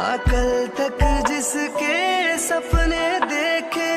कल तक जिसके सपने देखे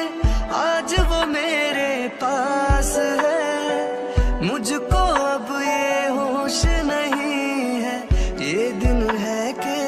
आज वो मेरे पास है। मुझको अब ये होश नहीं है, ये दिन है कि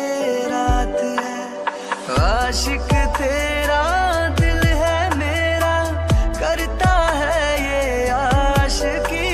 रात है। आशिक तेरा दिल है मेरा, करता है ये आशिकी।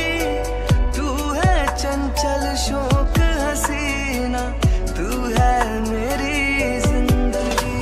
तू है चंचल शौक हसीना, तू है मेरी जिंदगी।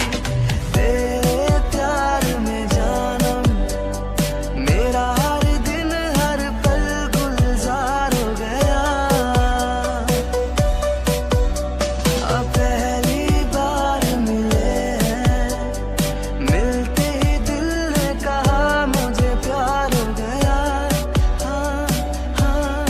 तेरे प्यार में जानम मेरा हर दिन हर पल गुलजार हो गया। अब पहली बार मिले हैं, मिलते ही दिल ने कहा मुझे प्यार हो गया। हाँ हाँ।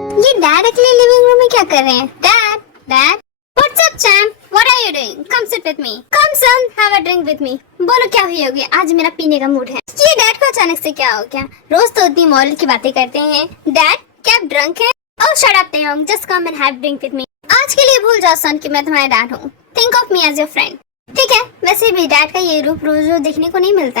ये डैड अकेले लिविंग रूम में क्या कर रहे हैं? Dad, dad, what's up champ? What are you doing? Come sit with me. Come son, have a drink with me. बोलो क्या हुई होगी? आज मेरा पीने का मूड है। ये डैड को अचानक से क्या हो गया? रोज तो इतनी मॉरल की बातें करते हैं। डैड, क्या आप ड्रंक हैं? Oh shut up Taeyang, just come and have drink with me. आज के लिए भूल जाओ सन कि मैं तुम्हारा डैड हूँ। Think of me as your friend. ठीक है, वैसे भी डैड का ये रूप रोज रोज देखने को नहीं मिलता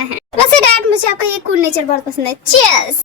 है। वैसे डैड, मुझे आपका ये कूल नेचर बहुत पसंद है। चीयर्स।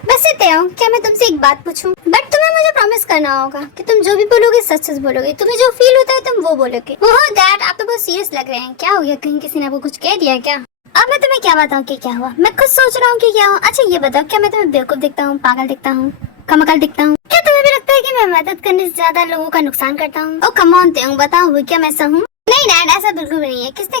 वैसे तेयंग, क्या मैं तुमसे एक बात पूछूं? बट तुम्हें मुझे प्रॉमिस करना होगा कि तुम जो भी बोलोगे सच सच बोलोगे। तुम्हें जो फील होता है तुम वो बोलोगे। ओह डैड, आप तो बहुत सीरियस लग रहे हैं। क्या हो गया? कहीं किसी ने आपको कुछ कह दिया क्या? अब मैं तुम्हें क्या बताऊं कि क्या हुआ? मैं खुद सोच रहा हूँ कि क्या हुआ। अच्छा ये बताओ, क्या मैं तुम्हें बेवकूफ दिखता हूँ, पागल दिखता हूँ, कमकल दिखता हूँ? क्या तुम्हें भी लगता है कि मैं मदद करने से ज्यादा लोगों का नुकसान करता हूँ? ओ कम ऑन तेयंग, बताओ क्या मैं ऐसा हूँ? नहीं डैड, ऐसा बिल्कुल भी नहीं है। किसने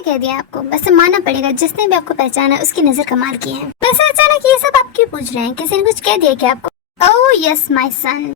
कह दिया आपको? वैसे मानना पड़ेगा, जिसने भी आपको पहचाना उसकी नजर कमाल की है। वैसे अचानक ये सब आप क्यों पूछ रहे हैं? किसी ने कुछ कह दिया क्या आपको? Oh yes my son.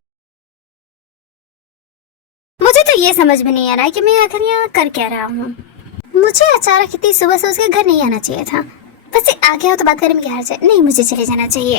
मुझे तो ये समझ में नहीं आ रहा है कि मैं आखिर यहाँ कर क्या रहा हूँ। मुझे अचानक इतनी सुबह से उसके घर नहीं आना चाहिए था। वैसे आ गया हो तो बात करें में क्या हर्ज है? नहीं, मुझे चले जाना चाहिए।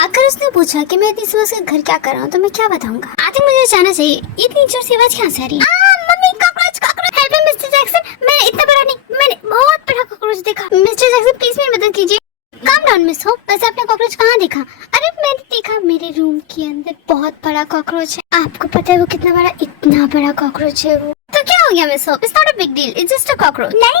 अगर उसने पूछा कि मैं इतनी सुबह से घर क्या कर रहा हूँ तो मैं क्या बताऊंगा? आई थिंक मुझे जाना चाहिए। इतनी जोर से आवाज कहाँ से आ रही है? Mummy, cockroach, cockroach, help me mister Jackson. मैंने इतना बड़ा नहीं, मैंने बहुत बड़ा कॉकरोच देखा। मिस्टर जैक्सन प्लीज मेरी मदद कीजिए। काम डाउन मिस हो। वैसे आपने कॉकरोच कहाँ देखा? अरे मैंने देखा मेरे रूम के अंदर बहुत बड़ा कॉकरोच है। आपको पता है वो कितना बड़ा? इतना बड़ा कॉकरोच है वो। तो क्या हो गया मिस हो? It's not a big deal, it's just a cockroach. नहीं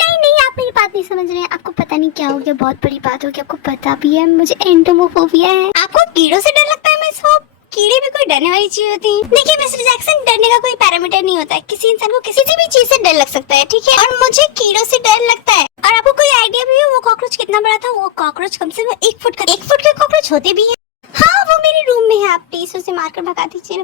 नहीं नहीं, आप मेरी बात नहीं समझ रहे हैं। आपको पता नहीं क्या हो गया, बहुत बड़ी बात हो गई। आपको पता भी है मुझे एंटोमोफोबिया है। आपको कीड़ों से डर लगता है मिस हो? कीड़े भी कोई डरने वाली चीज होती है? देखिए मिस्टर जैक्सन, डरने का कोई पैरामीटर नहीं होता है। किसी इंसान को किसी भी चीज से डर लग सकता है, ठीक है? और मुझे कीड़ों से डर लगता है। और आपको कोई आइडिया भी है वो कॉकरोच कितना बड़ा था? वो कॉकरोच कम से कम 1 फुट का। 1 फुट के कॉकरोच होते भी हैं। हाँ वो मेरे रूम में है। आप प्लीज उसे मारकर भगा दीजिए ना,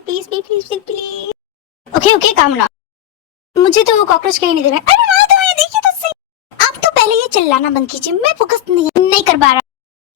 please please please please please. Okay okay, calm down. मुझे तो वो कॉकरोच कहीं नहीं दिख रहा। अरे वहाँ तो है, देखिए तो सही। आप तो पहले ये चिल्लाना बंद कीजिए। मैं फोकस नहीं कर पा रहा।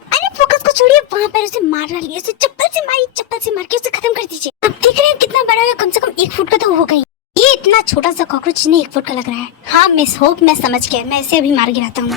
अरे फोकस को छोड़िए, वहाँ पर उसे मार डालिए। उसे चप्पल से मारिए, चप्पल से मार के उसे खत्म कर दीजिए। आप देख रहे हैं कितना बड़ा है? कम से कम 1 फुट का तो होगा ही। ये इतना छोटा सा कॉकरोच नहीं 1 फुट का लग रहा है। हाँ मिस होप, मैं समझ गया। मैं इसे अभी मार गिराता हूँ।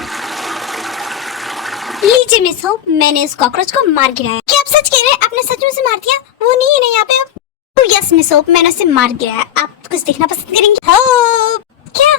लीजिए मिस होप, मैंने इस कॉकरोच को मार गिराया। क्या आप सच कह रहे हैं? आपने सच में उसे मार दिया? वो नहीं है ना यहाँ पे अब? तो यस मिस होप, मैंने उसे मार गिराया। आप कुछ देखना पसंद करेंगे? होप क्या?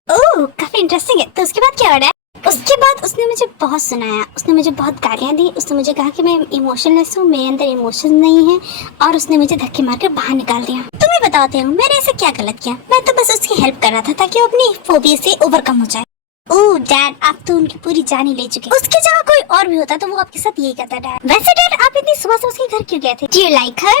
ओह काफी इंटरेस्टिंग है। तो उसके बाद क्या हो रहा है? उसके बाद उसने मुझे बहुत सुनाया, उसने मुझे बहुत गालियाँ दी। उसने मुझे कहा कि मैं इमोशनलेस हूँ, मेरे अंदर इमोशन नहीं है, और उसने मुझे धक्के मारकर बाहर निकाल दिया। तुम्हें बताते हूँ मैंने ऐसा क्या गलत किया। मैं तो बस उसकी हेल्प कर रहा था ताकि वो अपनी फोबिया से ओवरकम हो जाए। ओह डैड, आप तो उनकी पूरी जान ही ले चुके। उसकी जगह कोई और भी होता तो वो आपके साथ यही करता। डैड वैसे डैड, आप इतनी सुबह से उसके घर क्यों गए थे? डू यू लाइक हर?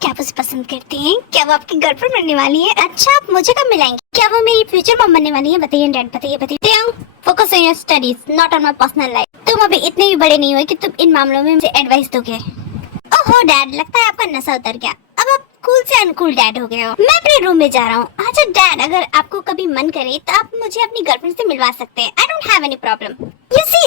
क्या आप उसे पसंद करते हैं? क्या वो आपकी गर्लफ्रेंड बनने वाली है? अच्छा, आप मुझे कब मिलाएंगे? क्या वो मेरी फ्यूचर मॉम बनने वाली है? बताइए डैड, बताइए बताइए। Focus on your studies, not on my personal life. तुम अभी इतने भी बड़े नहीं हुए कि तुम इन मामलों में मुझे एडवाइस दोगे। ओहो डैड, लगता है आपका नशा उतर गया। अब आप कूल से अनकूल डैड हो गए हो। मैं अपने रूम में जा रहा हूँ। अच्छा डैड, अगर आपको कभी मन करे तो आप मुझे अपनी गर्लफ्रेंड से मिलवा सकते हैं। I don't have any problem. You see,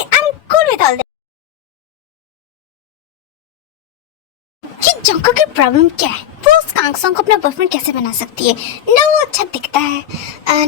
I am cool with all this. ये जोंको की प्रॉब्लम क्या है? वो उस कांगसोंग को अपना बॉयफ्रेंड कैसे बना सकती है? ना वो अच्छा दिखता है,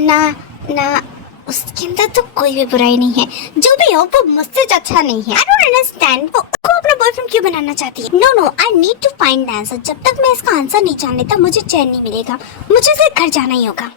ना उसके अंदर तो कोई भी बुराई नहीं है। जो भी हो वो मुझसे अच्छा नहीं है। आई डोंट अंडरस्टैंड वो अपना बॉयफ्रेंड क्यों बनाना चाहती है। No I need to find the answer. जब तक मैं इसका आंसर नहीं जान लेता मुझे चैन नहीं मिलेगा। मुझे सिर्फ घर जाना ही होगा।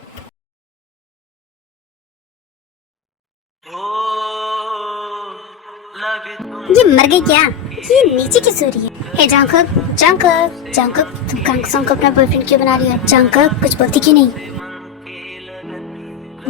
ये मर गई क्या? ये नीचे की सो रही है। हे जंगकुक, जंगकुक, जंगकुक, तुम कांग सॉन्ग को अपना बॉयफ्रेंड क्यों बना रही हो? जंगकुक कुछ बोलती क्यों नहीं?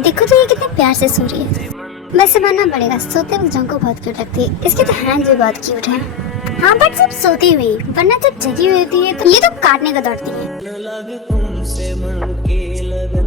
देखो तो ये कितने प्यार से सो रही है। वैसे मानना पड़ेगा, सोते वक्त जंगकुक बहुत क्यूट लगती है। इसके तो हैंड्स भी बहुत क्यूट हैं। हाँ बट सब सोती हुई, वरना जब जगी हुई होती है तो ये तो काटने का दौड़ती है। लगे तुमसे मन के लगन,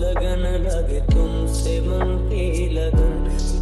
लगन लगे तुमसे मन के लगन,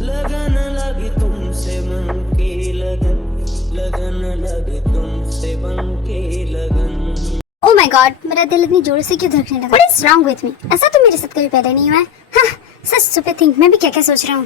लगन लगे तुमसे मन के लगन, लगन लगे तुमसे मन के लगन। ओह माय गॉड, मेरा दिल इतनी जोर से क्यों धड़कने लगा? What is wrong with me? ऐसा तो मेरे साथ कभी पहले नहीं हुआ है। हाँ, सच stupid thing, मैं भी क्या क्या सोच रहा हूँ।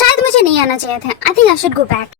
शायद मुझे नहीं आना चाहिए था। I think I should go back.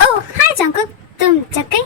Oh hi Jungkook, तुम जग गई?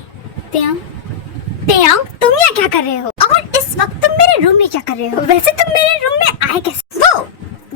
तेयंग, तेयंग, तुम यहाँ क्या कर रहे हो? और इस वक्त तुम मेरे रूम में क्या कर रहे हो? वैसे तुम मेरे रूम में आए कैसे? वो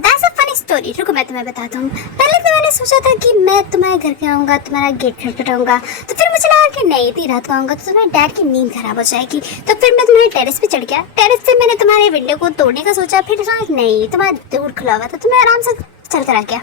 That's a funny story. रुको मैं तुम्हें बताता हूँ। पहले तो मैंने सोचा था कि मैं तुम्हारे घर पे आऊंगा, तुम्हारा गेट खटखटाऊंगा, तो फिर मुझे लगा कि नहीं, इतनी रात को आऊंगा तो तुम्हारे डैड की नींद खराब हो जाएगी। तो फिर मैं तुम्हारे टेरेस पे चढ़ गया। टेरेस से मैंने तुम्हारे विंडो को तोड़ने का सोचा, फिर सोचा नहीं, तुम्हारा डोर खुला हुआ था तो मैं आराम से चल कर आ गया।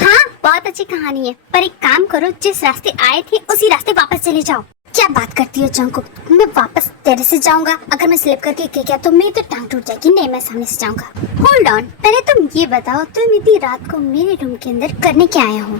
हाँ, बहुत अच्छी कहानी है, पर एक काम करो, जिस रास्ते आए थे उसी रास्ते वापस चले जाओ। क्या बात करती हो जंगकुक? मैं वापस टेरेस से जाऊंगा? अगर मैं स्लिप करके गिर गया तो मेरी तो टांग टूट जाएगी। नहीं, मैं सामने से जाऊंगा। होल्ड ऑन, पहले तुम ये बताओ, तुम इतनी रात को मेरे रूम के अंदर करने क्या आए हो?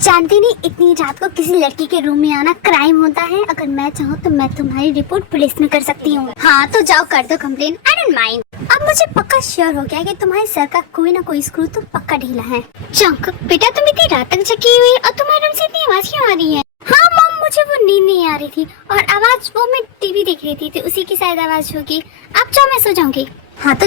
जानती नहीं, इतनी रात को किसी लड़की के रूम में आना क्राइम होता है। अगर मैं चाहूँ तो मैं तुम्हारी रिपोर्ट पुलिस में कर सकती हूँ। हाँ तो जाओ कर दो कंप्लेन, आई डोंट माइंड। अब मुझे पक्का श्योर हो गया कि तुम्हारे सर का कोई ना कोई स्क्रू तो पक्का ढीला है। जंगकुक बेटा, तुम इतनी रात तक जगी हुई और तुम्हारे रूम से इतनी आवाज क्यों आ रही है? हाँ मॉम, मुझे वो नींद नहीं आ रही थी और आवाज वो मैं टीवी देख रही थी तो उसी की शायद आवाज होगी। अब जाओ, मैं सो जाऊंगी। हाँ तो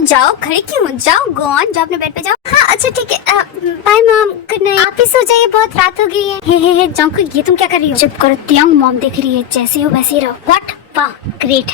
जाओ, खड़े क्यों? जाओ, गो ऑन, जाओ अपने बेड पे जाओ। हाँ अच्छा ठीक है, बाय मॉम, गुड नाइट। आप ही सो जाइए, बहुत रात हो गई है। हे जंगकुक, ये तुम क्या कर रही हो? चुप करो, तियांग मॉम देख रही है, जैसे हो वैसे ही रहो। व्हाट? वाह ग्रेट,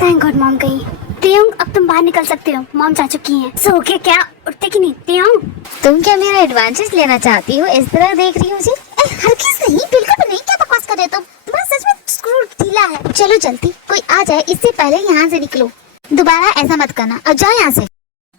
थैंक गॉड मॉम गई। तियांग, अब तुम बाहर निकल सकते हो, मॉम जा चुकी हैं। सो के क्या उठते कि नहीं? तियांग, तुम क्या मेरा एडवांटेज लेना चाहती हो? इस तरह देख रही हो मुझे? हरगिज़ नहीं, बिल्कुल नहीं। क्या बकवास कर रहे हो तुम? तुम्हारा सच में स्क्रू ढीला है। चलो जल्दी, कोई आ जाए इससे पहले यहाँ से निकलो। दोबारा ऐसा मत करना, अब जाओ यहाँ से।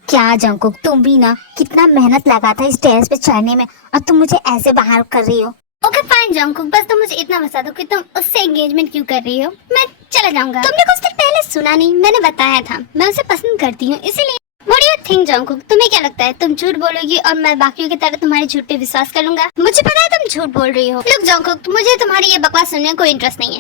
क्या जंगकुक, तुम भी ना, कितना मेहनत लगा था इस टेरेस पे चढ़ने में और तुम मुझे ऐसे बाहर कर रही हो। ओके फाइन जंगकुक, बस तुम मुझे इतना बता दो कि तुम उससे एंगेजमेंट क्यों कर रही हो। मैं चला जाऊंगा। तुमने कुछ देर पहले सुना नहीं? मैंने बताया था मैं उसे पसंद करती हूँ, इसीलिए। What do you think Jungkook, तुम्हें क्या लगता है तुम झूठ बोलोगी और मैं बाकियों की तरह तुम्हारे झूठ पे विश्वास कर लूंगा? मुझे पता है तुम झूठ बोल रही हो। लुक जंगकुक, मुझे तुम्हारी ये बकवास सुनने में कोई इंटरेस्ट नहीं है।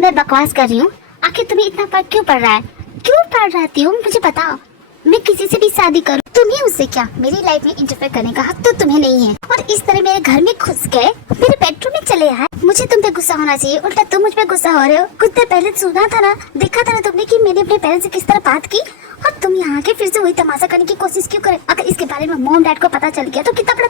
मैं बकवास कर रही हूँ? आखिर तुम्हें इतना फर्क क्यों पड़ रहा है? क्यों पड़ रही हो मुझे बताओ। मैं किसी से भी शादी करूं, तुम्हें उससे क्या? मेरी लाइफ में इंटरफेयर करने का हक तो तुम्हें नहीं है। और इस तरह मेरे घर में घुस गए, मेरे बेडरूम में चले आए। मुझे तुम पे गुस्सा होना चाहिए, उल्टा तुम मुझ पे गुस्सा हो रहे हो। कुछ देर पहले सुना था ना, देखा था ना तुमने कि मैंने अपने पेरेंट्स से किस तरह बात की, और तुम यहाँ के फिर से वही तमाशा करने की कोशिश क्यों करे? अगर इसके बारे में मॉम डैड को पता चल गया तो कितना बड़ा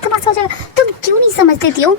तमाशा हो जाएगा। तुम क्यों नहीं समझ देती हो?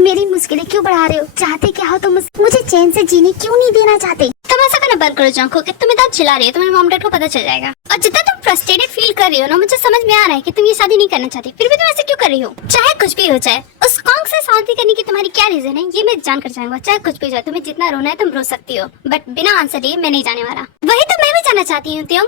मेरी मुश्किलें क्यों बढ़ा रहे हो? चाहते क्या हो तुम? मुझे चैन से जीने क्यों नहीं देना चाहते? तमाशा करना बंद करो जंगकुक, तुम इतना चिल्ला रही हो, तुम्हारे मॉम डैड को पता चल जाएगा। और जितना तुम फ्रस्ट्रेटेड फील कर रही हो ना, मुझे समझ में आ रहा है कि तुम ये शादी नहीं करना चाहती, फिर भी तुम ऐसे क्यों कर रही हो? चाहे कुछ भी हो जाए, उस कॉन्ग से शादी करने की तुम्हारी क्या रीजन है, ये मैं जानकर चाहूंगा। चाहे कुछ भी हो जाए, तुम्हें जितना रोना है तुम रो सकती हो, बट बिना आंसर दिए मैं नहीं जाने वाला। वही तो मैं भी जानना चाहती हूँ। क्यों?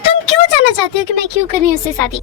तुम क्यों जानना चाहती हो कि मैं क्यों कर रही हूँ उससे शादी?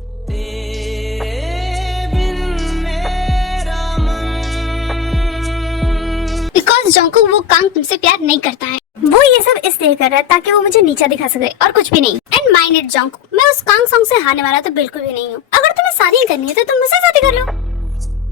बिकॉज जंगकुक, वो कांग तुमसे प्यार नहीं करता है। वो ये सब इसलिए कर रहा है ताकि वो मुझे नीचा दिखा सके, और कुछ भी नहीं। एंड माइंड इट जंगकुक, मैं उस कांग सॉन्ग से हारने वाला तो बिल्कुल भी नहीं हूँ। अगर तुम्हें शादी करनी है तो तुम मुझसे शादी कर लो।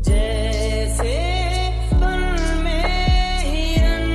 जैसे पल में हिरन,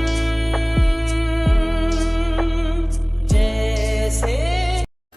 जैसे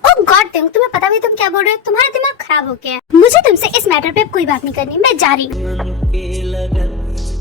ओह गॉड डैम, तुम्हें पता भी तुम क्या बोल रहे हो? तुम्हारा दिमाग खराब हो गया है। मुझे तुमसे इस मैटर पे कोई बात नहीं करनी, मैं जा रही हूँ। मन के लगन,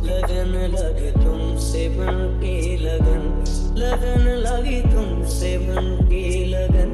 लगन लगे तुमसे मन के लगन, लगन लगे तुमसे मन के लगन,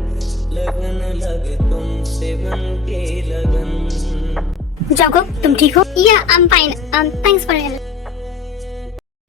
लगन लगे तुमसे मन के लगन। जंगकुक, तुम ठीक हो? या I am fine, thanks for help.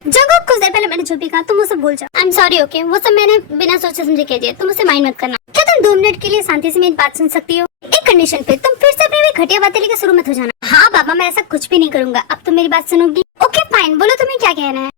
Jungkook, कुछ देर पहले मैंने जो भी कहा तुम उसे भूल जाओ। I am sorry, okay? वो सब मैंने बिना सोचे समझे कह दिया, तुम उसे माइंड मत करना। क्या तुम 2 मिनट के लिए शांति से मेरी बात सुन सकती हो? एक कंडीशन पे, तुम फिर से अपनी भी घटिया बातें लेकर शुरू मत हो जाना। हाँ बाबा, मैं ऐसा कुछ भी नहीं करूंगा। अब तुम मेरी बात सुनोगी? ओके फाइन, बोलो तुम्हें क्या कहना है।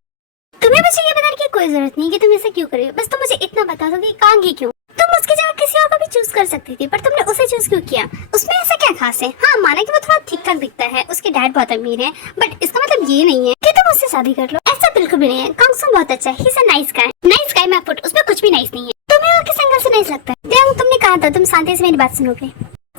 तुम्हें मुझे ये बताने की कोई जरूरत नहीं कि तुम ऐसा क्यों कर रही हो, बस तुम मुझे इतना बता दो कि कांग ही क्यों? तुम उसकी जगह किसी और को भी चूज कर सकती थी, पर तुमने उसे चूज क्यों किया? उसमें ऐसा क्या खास है? हाँ, माना कि वो थोड़ा ठीक ठाक दिखता है, उसके डैड बहुत अमीर है, बट इसका मतलब ये नहीं है कि तुम उससे शादी कर लो। ऐसा बिल्कुल भी नहीं है। कांगसुन बहुत अच्छा है, he is a nice guy. Nice guy मैं पुट, उसमें कुछ भी नाइस नहीं है। तुम्हें वो किस एंगल से नाइस लगता है? त्यांग, तुमने कहा था तुम शांति से मेरी बात सुनोगे।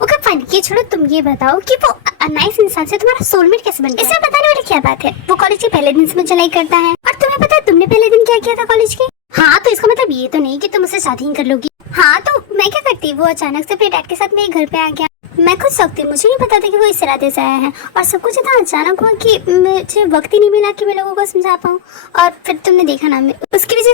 ओके फाइन, ये छोड़ो, तुम ये बताओ कि वो नाइस इंसान से तुम्हारा सोलमेट कैसे बन गया? इसमें बताने वाली क्या बात है? वो कॉलेज के पहले दिन से मुझे लाइक करता है, और तुम्हें पता है तुमने पहले दिन क्या किया था कॉलेज के? हाँ, तो इसका मतलब ये तो नहीं कि तुम उससे शादी ही कर लोगी। हाँ, तो मैं क्या करती? वो अचानक से अपने डैड के साथ मेरे घर पे आ गया। मैं खुद सकती, मुझे नहीं पता था कि वो इस इरादे से आया है, और सब कुछ इतना अचानक हुआ कि मुझे वक्त ही नहीं मिला कि मैं लोगों को समझा पाऊँ। और फिर तुमने देखा ना, उसकी वजह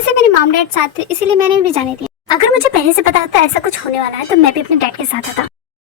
से मेरे मॉम डैड साथ थे, इसीलिए मैंने भी जाने दिया। अगर मुझे पहले से पता होता ऐसा कुछ होने वाला है तो मैं भी अपने डैड के साथ आता।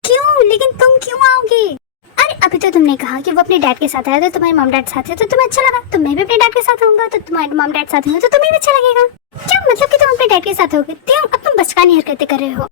क्यों? लेकिन तुम क्यों आओगे? अरे अभी तो तुमने कहा कि वो अपने डैड के साथ आया, तो तुम्हारे मॉम डैड साथ है तो तुम्हें अच्छा लगा, तो मैं भी अपने डैड के साथ आऊंगा, तो तुम्हारे मॉम डैड साथ होंगे तो तुम्हें भी अच्छा लगेगा। क्या मतलब कि तुम अपने डैड के साथ होगे? अब तुम बचकानी हरकतें कर रहे हो।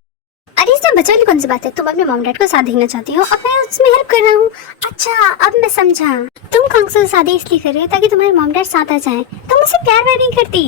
अरे इसमें बच्चों वाली कौन सी बात है? तुम अपने मॉम डैड को साथ देखना चाहती हो, अब मैं उसमें हेल्प कर रहा हूँ। अच्छा, अब मैं समझा। तुम कांगसुन से शादी इसलिए कर रही हो ताकि तुम्हारे मॉम डैड साथ आ जाएं। तुम मुझसे प्यार व्यार नहीं करती।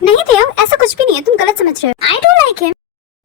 नहीं थे, ऐसा कुछ भी नहीं है, तुम गलत समझ रहे हो। I don't like him.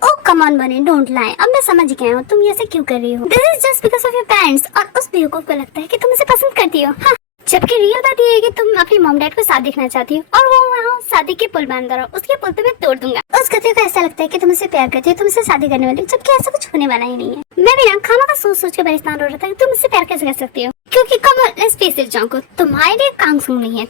Oh come on बने, डोंट लाई। अब मैं समझ गया हूँ तुम ये ऐसे क्यों कर रही हो। This is just because of your parents, और उस बेवकूफ को लगता है कि तुम उसे पसंद करती हो। हाँ, जबकि रियल बात ये है कि तुम अपनी मॉम डैड को साथ देखना चाहती हो, और वो वहाँ शादी के पुल बांध रहा हो, उसके पुल तो मैं तोड़ दूंगा। उस गधे को ऐसा लगता है कि तुम उससे प्यार करती हो, तुम उससे शादी करने वाली, जबकि ऐसा कुछ होने वाला ही नहीं है। मैं भी ना खाना का सोच सोच के परेशान हो रहा था कि तुम उससे प्यार कैसे कर सकती हो, क्योंकि come let's face it Jungkook, तुम्हारे लिए कांगसुन नहीं है।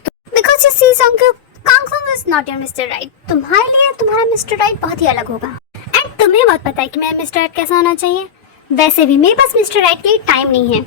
Because you see Jungkook, Kangsun is not your mister right. तुम्हारे लिए तुम्हारा मिस्टर राइट बहुत ही अलग होगा। एंड तुम्हें बहुत पता है कि मैं मिस्टर राइट कैसा होना चाहिए। वैसे भी मेरे पास मिस्टर राइट के लिए टाइम नहीं है।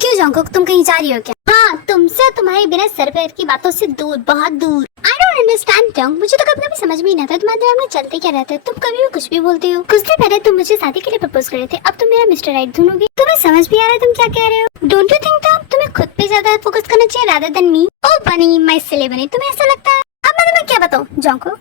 क्यों जंगकुक, तुम कहीं जा रही हो क्या? हाँ, तुमसे तुम्हारी बिना सर पैर की बातों से दूर, बहुत दूर। आई डोंट अंडरस्टैंड जंग, मुझे तो कभी कभी समझ में ही नहीं आता तुम्हारे दिमाग में चलते क्या रहता है। तुम कभी भी कुछ भी बोलती हो। कुछ दिन पहले तुम मुझे शादी के लिए प्रपोज कर रहे थे, अब तुम मेरा मिस्टर राइट ढूंढोगी। तुम्हें समझ भी आ रहा है तुम क्या कह रहे हो? डोंट यू थिंक तुम्हें खुद पे ज्यादा फोकस करना चाहिए रादर देन मी? ओ बनी, माय सिले बनी, तुम्हें ऐसा लगता है? अब मैं तुम्हें क्या बताऊं जंगकुक?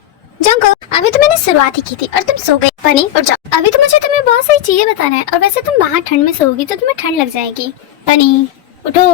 अभी तो मैंने शुरुआत ही की थी और तुम सो गई। बनी उठ जाओ, अभी तो मुझे तुम्हें बहुत सारी चीजें बताना है, और वैसे तुम बाहर ठंड में सोओगी तो तुम्हें ठंड लग जाएगी। बनी उठो।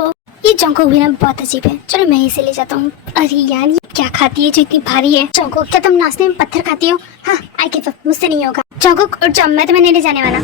ये जंगकुक भी ना बहुत अजीब है, चलो मैं इसे ले जाता हूँ। अरे यार, ये क्या खाती है जो इतनी भारी है? जंगकुक, क्या तुम नाश्ते में पत्थर खाती हो? हाँ, आई गिव अप, मुझसे नहीं होगा। जंगकुक उठ जाओ, मैं तुम्हें नहीं ले जाने वाला।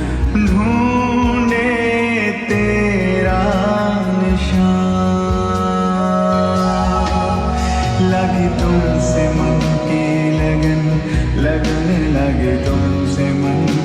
ढूंढे तेरा निशान, लगी तुमसे मन की लगन, लगन लगे तुमसे मन